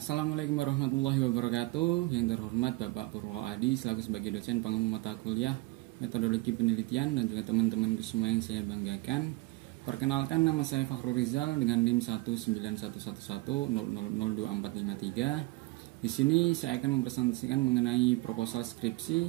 Assalamualaikum warahmatullahi wabarakatuh. Yang terhormat Bapak Purwo Adi selaku sebagai dosen pengampu mata kuliah metodologi penelitian dan juga teman-teman semua yang saya banggakan. Perkenalkan, nama saya Fakhrul Rizal dengan NIM 1911100002453. Di sini saya akan mempresentasikan mengenai proposal skripsi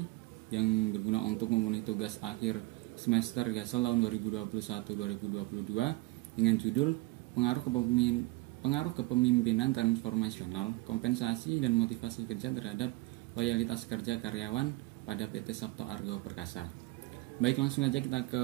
yang berguna untuk memenuhi tugas akhir semester Gasol tahun 2021-2022 dengan judul Pengaruh kepemimpinan transformasional, kompensasi dan motivasi kerja terhadap loyalitas kerja karyawan pada PT Sabto Argo Perkasa. Baik, langsung aja kita ke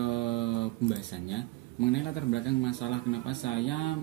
pembahasannya. Mengenai latar belakang masalah kenapa saya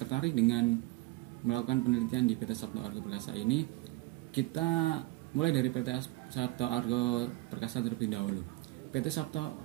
tertarik dengan melakukan penelitian di PT Sabto Argo Perkasa ini, kita mulai dari PT Sabto Argo Perkasa terlebih dahulu. PT Sabto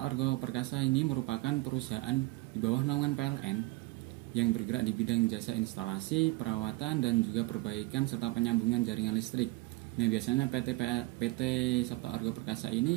Argo Perkasa ini merupakan perusahaan di bawah naungan PLN yang bergerak di bidang jasa instalasi, perawatan, dan juga perbaikan serta penyambungan jaringan listrik. Nah, biasanya PT Sabto Argo Perkasa ini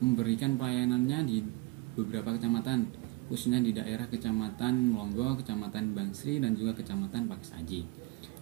memberikan pelayanannya di beberapa kecamatan, khususnya di daerah Kecamatan Melongo, Kecamatan Bangsri, dan juga Kecamatan Paksaji.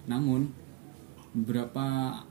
Namun, beberapa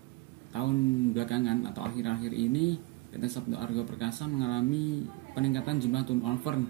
tahun belakangan atau akhir-akhir ini PT Sabto Argo Perkasa mengalami peningkatan jumlah turnover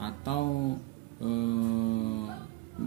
atau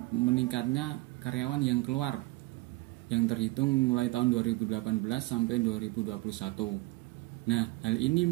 meningkatnya karyawan yang keluar yang terhitung mulai tahun 2018 sampai 2021. Nah, hal ini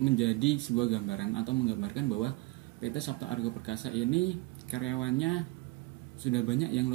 menjadi sebuah gambaran atau menggambarkan bahwa PT Sabto Argo Perkasa ini karyawannya sudah banyak yang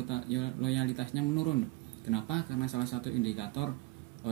loyalitasnya menurun. Kenapa? Karena salah satu indikator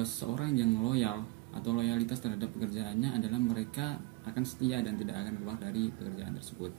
seorang yang loyal atau loyalitas terhadap pekerjaannya adalah mereka akan setia dan tidak akan keluar dari pekerjaan tersebut.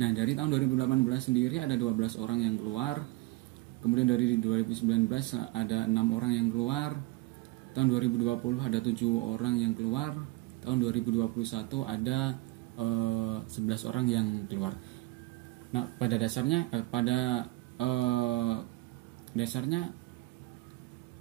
Nah, dari tahun 2018 sendiri ada 12 orang yang keluar. Kemudian dari 2019 ada 6 orang yang keluar. Tahun 2020 ada 7 orang yang keluar. Tahun 2021 ada 11 orang yang keluar. Nah, pada dasarnya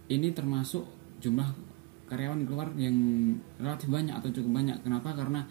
ini termasuk jumlah karyawan keluar yang relatif banyak atau cukup banyak. Kenapa? Karena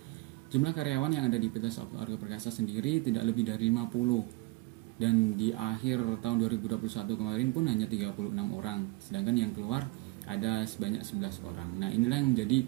jumlah karyawan yang ada di PT Sabto Argo Perkasa sendiri tidak lebih dari 50, dan di akhir tahun 2021 kemarin pun hanya 36 orang, sedangkan yang keluar ada sebanyak 11 orang. Nah, inilah yang menjadi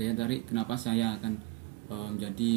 daya tarik kenapa saya akan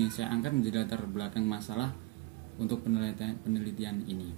saya angkat menjadi latar belakang masalah untuk penelitian ini.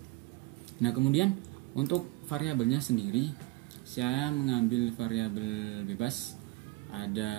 Nah, kemudian untuk variabelnya sendiri saya mengambil variabel bebas. Ada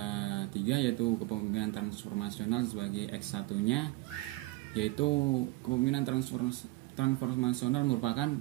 3, yaitu kepemimpinan transformasional sebagai X1-nya, yaitu kepemimpinan transformasional merupakan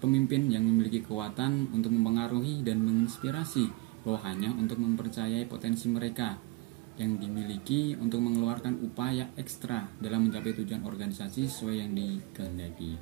pemimpin yang memiliki kekuatan untuk mempengaruhi dan menginspirasi bawahannya untuk mempercayai potensi mereka yang dimiliki untuk mengeluarkan upaya ekstra dalam mencapai tujuan organisasi sesuai yang dikehendaki.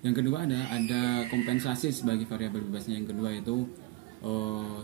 Yang kedua ada kompensasi sebagai variabel bebasnya. Yang kedua yaitu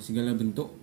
segala bentuk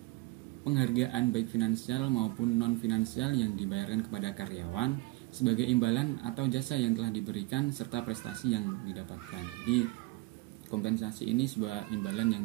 penghargaan baik finansial maupun non finansial yang dibayarkan kepada karyawan sebagai imbalan atau jasa yang telah diberikan serta prestasi yang didapatkan. Jadi kompensasi ini sebuah imbalan yang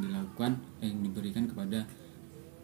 diberikan kepada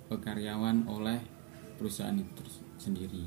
karyawan oleh perusahaan itu sendiri.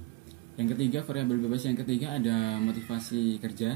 Yang ketiga, variabel bebas yang ketiga ada motivasi kerja,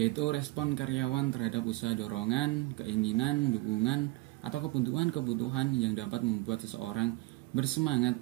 yaitu respon karyawan terhadap usaha dorongan, keinginan, dukungan atau kebutuhan yang dapat membuat seseorang bersemangat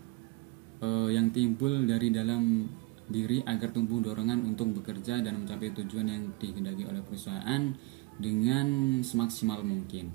yang timbul dari dalam diri agar tumbuh dorongan untuk bekerja dan mencapai tujuan yang dikehendaki oleh perusahaan dengan semaksimal mungkin.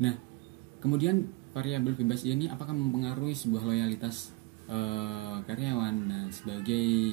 Nah, kemudian variabel bebas ini apakah mempengaruhi sebuah loyalitas karyawan? Nah, sebagai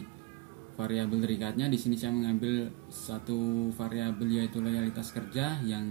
variabel terikatnya di sini saya mengambil satu variabel yaitu loyalitas kerja yang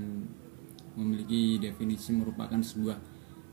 memiliki definisi merupakan sebuah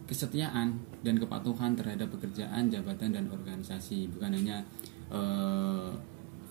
kesetiaan dan kepatuhan terhadap pekerjaan, jabatan, dan organisasi, bukan hanya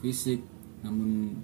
fisik, namun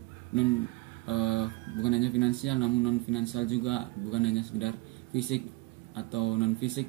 bukan hanya finansial, namun non finansial juga, bukan hanya sekedar fisik atau non fisik,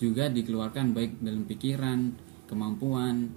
juga dikeluarkan baik dalam pikiran, kemampuan,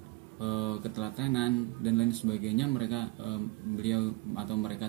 ketelatenan, dan lain sebagainya mereka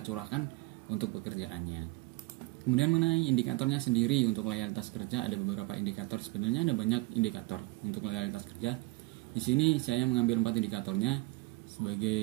curahkan untuk pekerjaannya. Kemudian mengenai indikatornya sendiri untuk loyalitas kerja ada beberapa indikator. Sebenarnya ada banyak indikator untuk loyalitas kerja. Di sini saya mengambil 4 indikatornya sebagai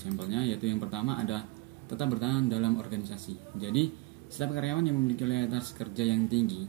sampelnya, yaitu yang pertama ada tetap bertahan dalam organisasi. Jadi Setiap karyawan yang memiliki loyalitas kerja yang tinggi,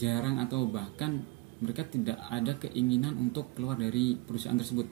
jarang atau bahkan mereka tidak ada keinginan untuk keluar dari perusahaan tersebut.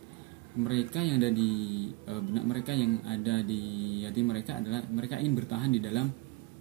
Mereka yang ada di benak mereka, yang ada di hati mereka adalah mereka ingin bertahan di dalam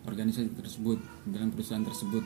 organisasi tersebut, di dalam perusahaan tersebut.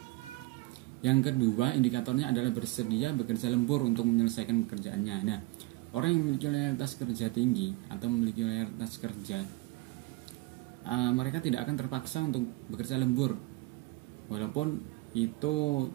Yang kedua, indikatornya adalah bersedia bekerja lembur untuk menyelesaikan pekerjaannya. Nah, orang yang memiliki loyalitas kerja tinggi atau memiliki loyalitas kerja, mereka tidak akan terpaksa untuk bekerja lembur, walaupun itu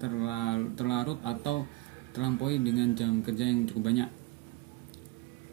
terlarut atau terlampaui dengan jam kerja yang cukup banyak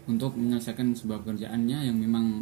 untuk menyelesaikan sebuah pekerjaannya yang memang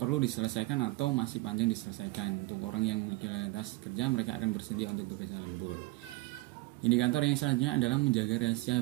perlu diselesaikan atau masih panjang diselesaikan. Untuk orang yang memiliki loyalitas kerja, mereka akan bersedia untuk bekerja lembur. Indikator yang selanjutnya adalah menjaga rahasia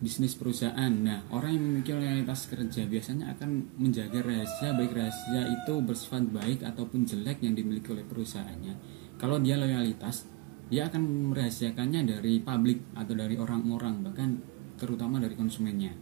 bisnis perusahaan. Nah, orang yang memiliki loyalitas kerja biasanya akan menjaga rahasia, baik rahasia itu bersifat baik ataupun jelek yang dimiliki oleh perusahaannya. Kalau dia loyalitas, dia akan merahasiakannya dari publik atau dari orang-orang, bahkan terutama dari konsumennya.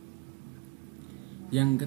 Yang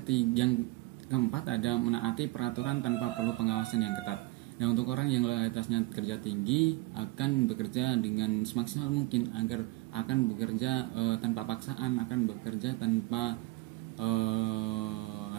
keempat ada menaati peraturan tanpa perlu pengawasan yang ketat. Nah, untuk orang yang loyalitasnya kerja tinggi akan bekerja dengan semaksimal mungkin agar akan bekerja tanpa paksaan, akan bekerja tanpa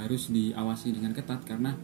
harus diawasi dengan ketat, karena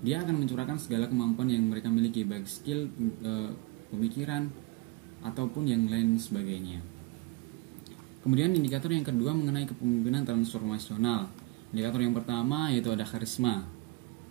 dia akan mencurahkan segala kemampuan yang mereka miliki, baik skill, pemikiran ataupun yang lain sebagainya. Kemudian indikator yang kedua mengenai kepemimpinan transformasional. Indikator yang pertama yaitu ada karisma,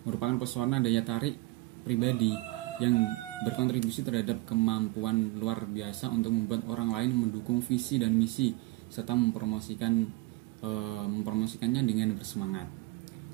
merupakan pesona daya tarik pribadi yang berkontribusi terhadap kemampuan luar biasa untuk membuat orang lain mendukung visi dan misi serta mempromosikannya dengan bersemangat.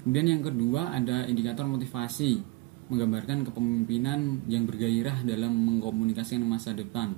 Kemudian yang kedua ada indikator motivasi, menggambarkan kepemimpinan yang bergairah dalam mengkomunikasikan masa depan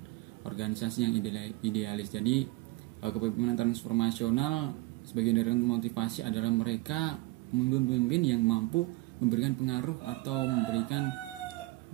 organisasi yang idealis. Jadi kepemimpinan transformasional sebagian dari motivasi adalah mereka pemimpin yang mampu memberikan pengaruh atau memberikan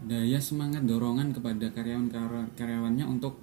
daya semangat, dorongan kepada karyawannya untuk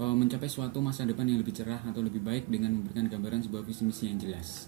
mencapai suatu masa depan yang lebih cerah atau lebih baik dengan memberikan gambaran sebuah visi misi yang jelas.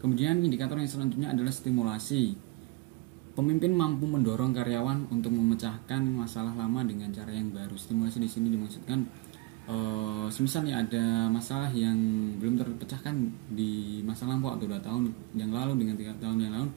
Kemudian indikator yang selanjutnya adalah stimulasi. Pemimpin mampu mendorong karyawan untuk memecahkan masalah lama dengan cara yang baru. Stimulasi di sini dimaksudkan semisal ada masalah yang belum terpecahkan di masa lampau atau 2 tahun yang lalu dengan 3 tahun yang lalu,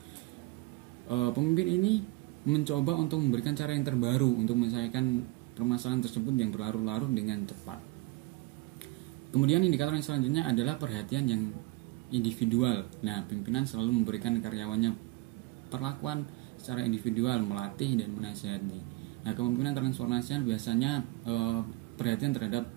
pemimpin ini mencoba untuk memberikan cara yang terbaru untuk menyelesaikan permasalahan tersebut yang berlarut-larut dengan cepat. Kemudian indikator yang selanjutnya adalah perhatian yang individual. Nah, pimpinan selalu memberikan karyawannya perlakuan secara individual, melatih dan menasihati. Nah, kepemimpinan transformasional biasanya perhatian terhadap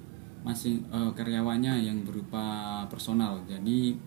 karyawannya yang berupa personal. Jadi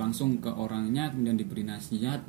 langsung ke orangnya, kemudian diberi nasihat,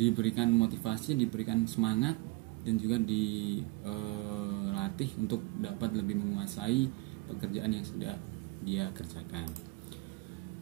diberikan motivasi, diberikan semangat, dan juga dilatih untuk dapat lebih menguasai pekerjaan yang sudah dia kerjakan.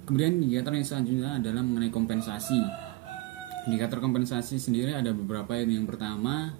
Kemudian indikator yang selanjutnya adalah mengenai kompensasi. Indikator kompensasi sendiri ada beberapa. Yang pertama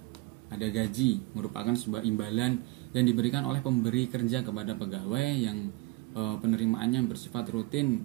ada gaji, merupakan sebuah imbalan yang diberikan oleh pemberi kerja kepada pegawai yang penerimaannya bersifat rutin,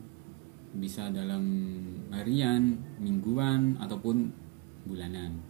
bisa dalam harian, mingguan, ataupun bulanan.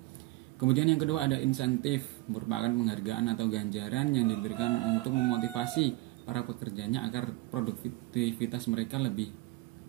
Kemudian yang kedua ada insentif, merupakan penghargaan atau ganjaran yang diberikan untuk memotivasi para pekerjanya agar produktivitas mereka lebih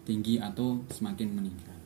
tinggi atau semakin meningkat.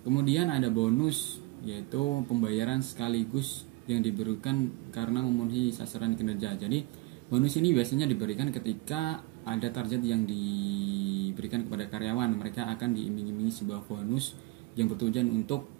Kemudian ada bonus, yaitu pembayaran sekaligus yang diberikan karena memenuhi sasaran kinerja. Jadi bonus ini biasanya diberikan ketika ada target yang diberikan kepada karyawan. Mereka akan diiming-imingi sebuah bonus yang bertujuan untuk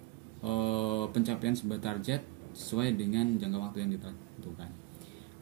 pencapaian sebuah target sesuai dengan jangka waktu yang ditentukan.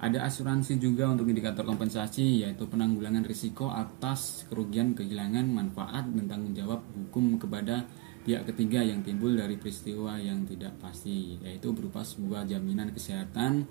Ada asuransi juga untuk indikator kompensasi, yaitu penanggulangan risiko atas kerugian, kehilangan, manfaat, dan tanggung jawab hukum kepada pihak ketiga yang timbul dari peristiwa yang tidak pasti, yaitu berupa sebuah jaminan kesehatan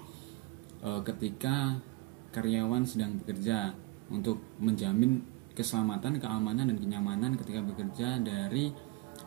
ketika karyawan sedang bekerja untuk menjamin keselamatan, keamanan, dan kenyamanan ketika bekerja dari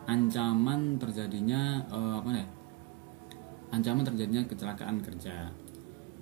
ancaman terjadinya kecelakaan kerja.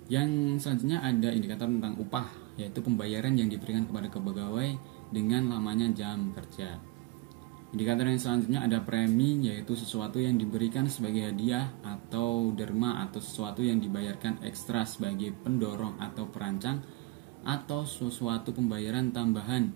Yang selanjutnya ada indikator tentang upah, yaitu pembayaran yang diberikan kepada pegawai dengan lamanya jam kerja. Indikator yang selanjutnya ada premi, yaitu sesuatu yang diberikan sebagai hadiah atau derma atau sesuatu yang dibayarkan ekstra sebagai pendorong atau perancang atau sesuatu pembayaran tambahan.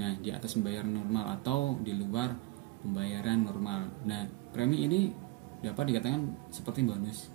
Nah, di atas pembayaran normal atau di luar pembayaran normal. Nah, premi ini dapat dikatakan seperti bonus.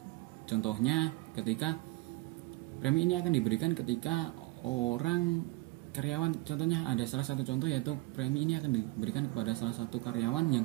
Contohnya ketika premi ini akan diberikan ketika orang karyawan, contohnya ada salah satu contoh yaitu premi ini akan diberikan kepada salah satu karyawan yang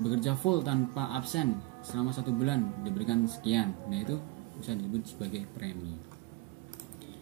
bekerja full tanpa absen selama 1 bulan, diberikan sekian. Nah, itu bisa disebut sebagai premi.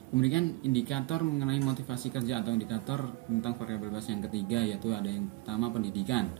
Kemudian indikator mengenai motivasi kerja atau indikator tentang variabel base yang ketiga, yaitu ada yang pertama pendidikan.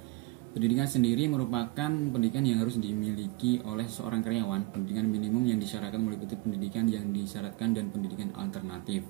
Pendidikan sendiri merupakan pendidikan yang harus dimiliki oleh seorang karyawan. Pendidikan minimum yang disyaratkan meliputi pendidikan yang disyaratkan dan pendidikan alternatif.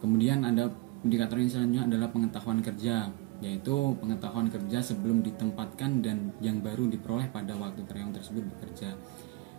Kemudian ada indikator yang selanjutnya adalah pengetahuan kerja, yaitu pengetahuan kerja sebelum ditempatkan dan yang baru diperoleh pada waktu karyawan tersebut bekerja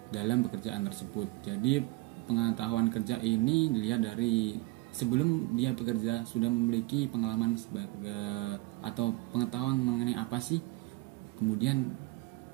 dalam pekerjaan tersebut. Jadi pengetahuan kerja ini dilihat dari sebelum dia bekerja sudah memiliki pengalaman sebagai atau pengetahuan mengenai apa sih. Kemudian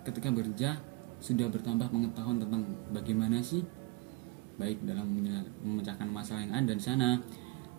ketika bekerja sudah bertambah pengetahuan tentang bagaimana sih, baik dalam memecahkan masalah yang ada di sana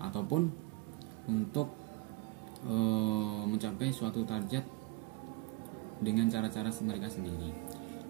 ataupun untuk mencapai suatu target dengan cara-cara mereka sendiri.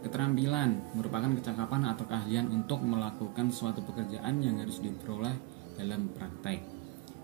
Keterampilan merupakan kecakapan atau keahlian untuk melakukan suatu pekerjaan yang harus diperoleh dalam praktek.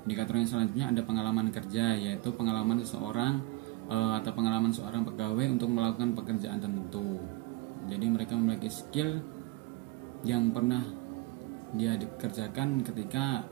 Indikator yang selanjutnya ada pengalaman kerja, yaitu pengalaman seseorang atau pengalaman seorang pegawai untuk melakukan pekerjaan tertentu. Jadi mereka memiliki skill yang pernah dia dikerjakan ketika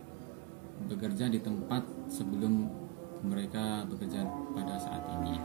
bekerja di tempat sebelum mereka bekerja pada saat ini.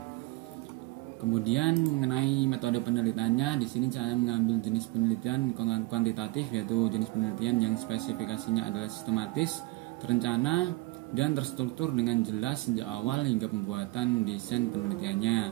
Kemudian mengenai metode penelitiannya, di sini saya mengambil jenis penelitian kuantitatif, yaitu jenis penelitian yang spesifikasinya adalah sistematis, terencana, dan terstruktur dengan jelas sejak awal hingga pembuatan desain penelitiannya.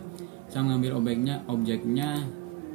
Saya mengambil objeknya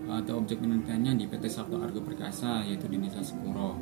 atau objek penelitiannya di PT Sabto Argo Perkasa, yaitu di Desa Sekuro.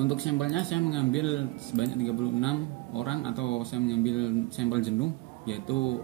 Untuk sampelnya saya mengambil sebanyak 36 orang, atau saya mengambil sampel jenuh, yaitu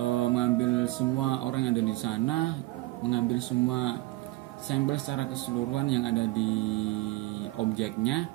mengambil semua orang yang ada di sana, mengambil semua sampel secara keseluruhan yang ada di objeknya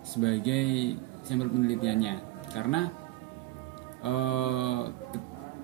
sebagai sampel penelitiannya. Karena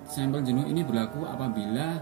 sampel jenuh ini berlaku apabila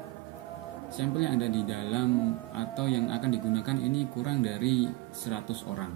sampel yang ada di dalam atau yang akan digunakan ini kurang dari 100 orang.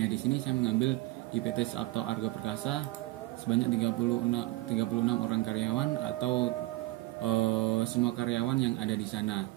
Nah, di sini saya mengambil di PT Sabto Argo Perkasa sebanyak 36 orang karyawan atau semua karyawan yang ada di sana.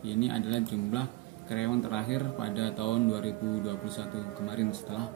Ini adalah jumlah karyawan terakhir pada tahun 2021 kemarin setelah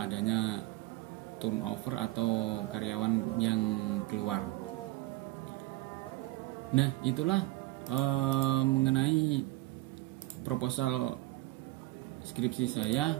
adanya turnover atau karyawan yang keluar. Nah, itulah mengenai proposal skripsi saya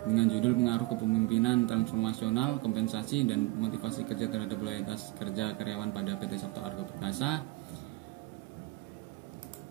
dengan judul pengaruh kepemimpinan transformasional, kompensasi dan motivasi kerja terhadap loyalitas kerja karyawan pada PT Sabto Argo Perkasa,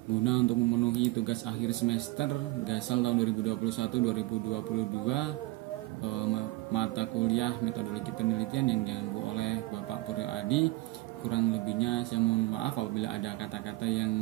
guna untuk memenuhi tugas akhir semester Gasal tahun 2021-2022, mata kuliah metodologi penelitian yang diampu oleh Bapak Puryo Adi. Kurang lebihnya saya mohon maaf apabila ada kata-kata yang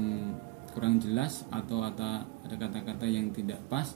kurang jelas atau ada kata-kata yang tidak pas,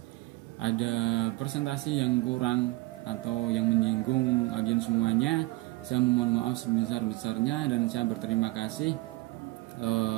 ada presentasi yang kurang atau yang menyinggung agen semuanya. Saya mohon maaf sebesar-besarnya dan saya berterima kasih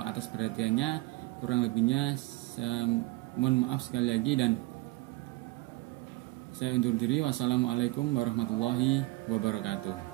atas perhatiannya. Kurang lebihnya saya mohon maaf sekali lagi dan saya undur diri. Wassalamualaikum warahmatullahi wabarakatuh.